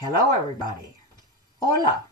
Hello, everybody. Hola.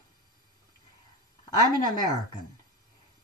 I'm an American,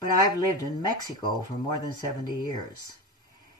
but I've lived in Mexico for more than 70 years.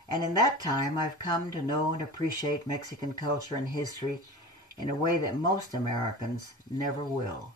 And in that time, I've come to know and appreciate Mexican culture and history in a way that most Americans never will.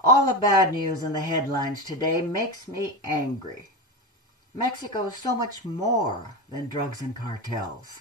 All the bad news in the headlines today makes me angry. Mexico is so much more than drugs and cartels.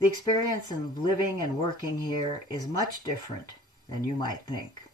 The experience in living and working here is much different than you might think.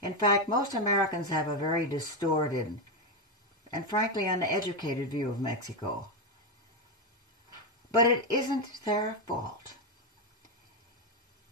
In fact, most Americans have a very distorted and frankly uneducated view of Mexico. But it isn't their fault.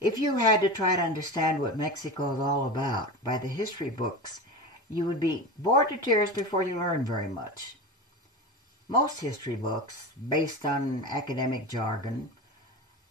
If you had to try to understand what Mexico is all about by the history books, you would be bored to tears before you learn very much. Most history books, based on academic jargon,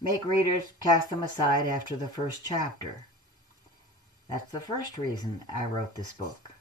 make readers cast them aside after the first chapter. That's the first reason I wrote this book.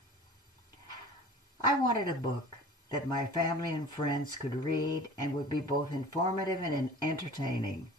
I wanted a book that my family and friends could read and would be both informative and entertaining.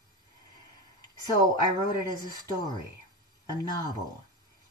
So I wrote it as a story, a novel,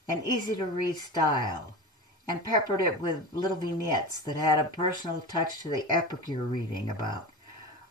an easy-to-read style, and peppered it with little vignettes that had a personal touch to the epic you're reading about,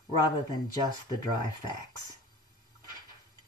rather than just the dry facts.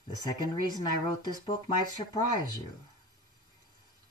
The second reason I wrote this book might surprise you.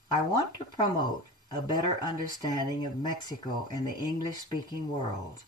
I want to promote a better understanding of Mexico in the English-speaking world,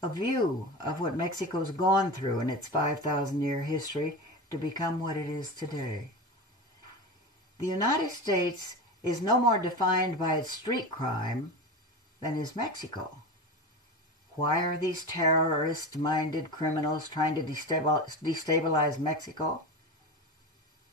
a view of what Mexico's gone through in its 5,000-year history to become what it is today. The United States is no more defined by its street crime than is Mexico. Why are these terrorist-minded criminals trying to destabilize Mexico?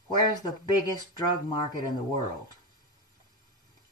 Where's the biggest drug market in the world?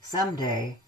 Someday,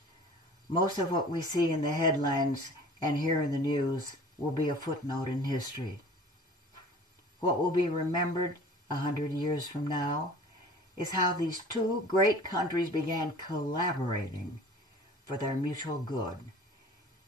most of what we see in the headlines and hear in the news will be a footnote in history. What will be remembered 100 years from now is how these two great countries began collaborating for their mutual good.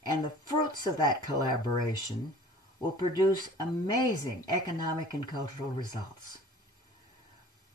And the fruits of that collaboration will produce amazing economic and cultural results.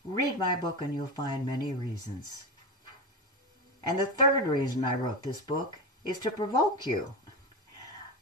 Read my book and you'll find many reasons. And the third reason I wrote this book is to provoke you.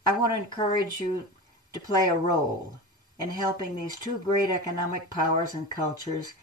I want to encourage you to play a role in helping these two great economic powers and cultures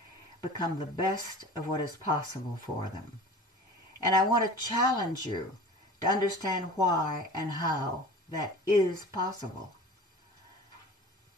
become the best of what is possible for them. And I want to challenge you to understand why and how that is possible.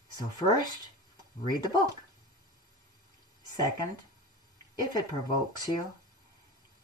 So first, read the book. Second, if it provokes you,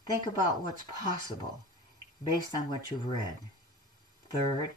think about what's possible based on what you've read. Third,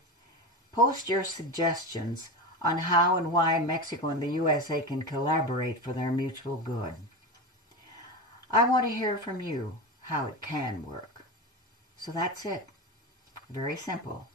post your suggestions on how and why Mexico and the USA can collaborate for their mutual good. I want to hear from you how it can work. So that's it. Very simple.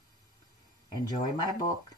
Enjoy my book.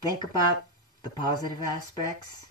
Think about the positive aspects.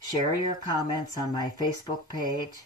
Share your comments on my Facebook page,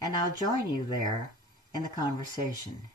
and I'll join you there in the conversation.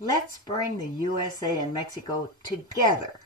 Let's bring the USA and Mexico together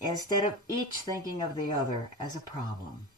instead of each thinking of the other as a problem.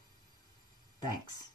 Thanks.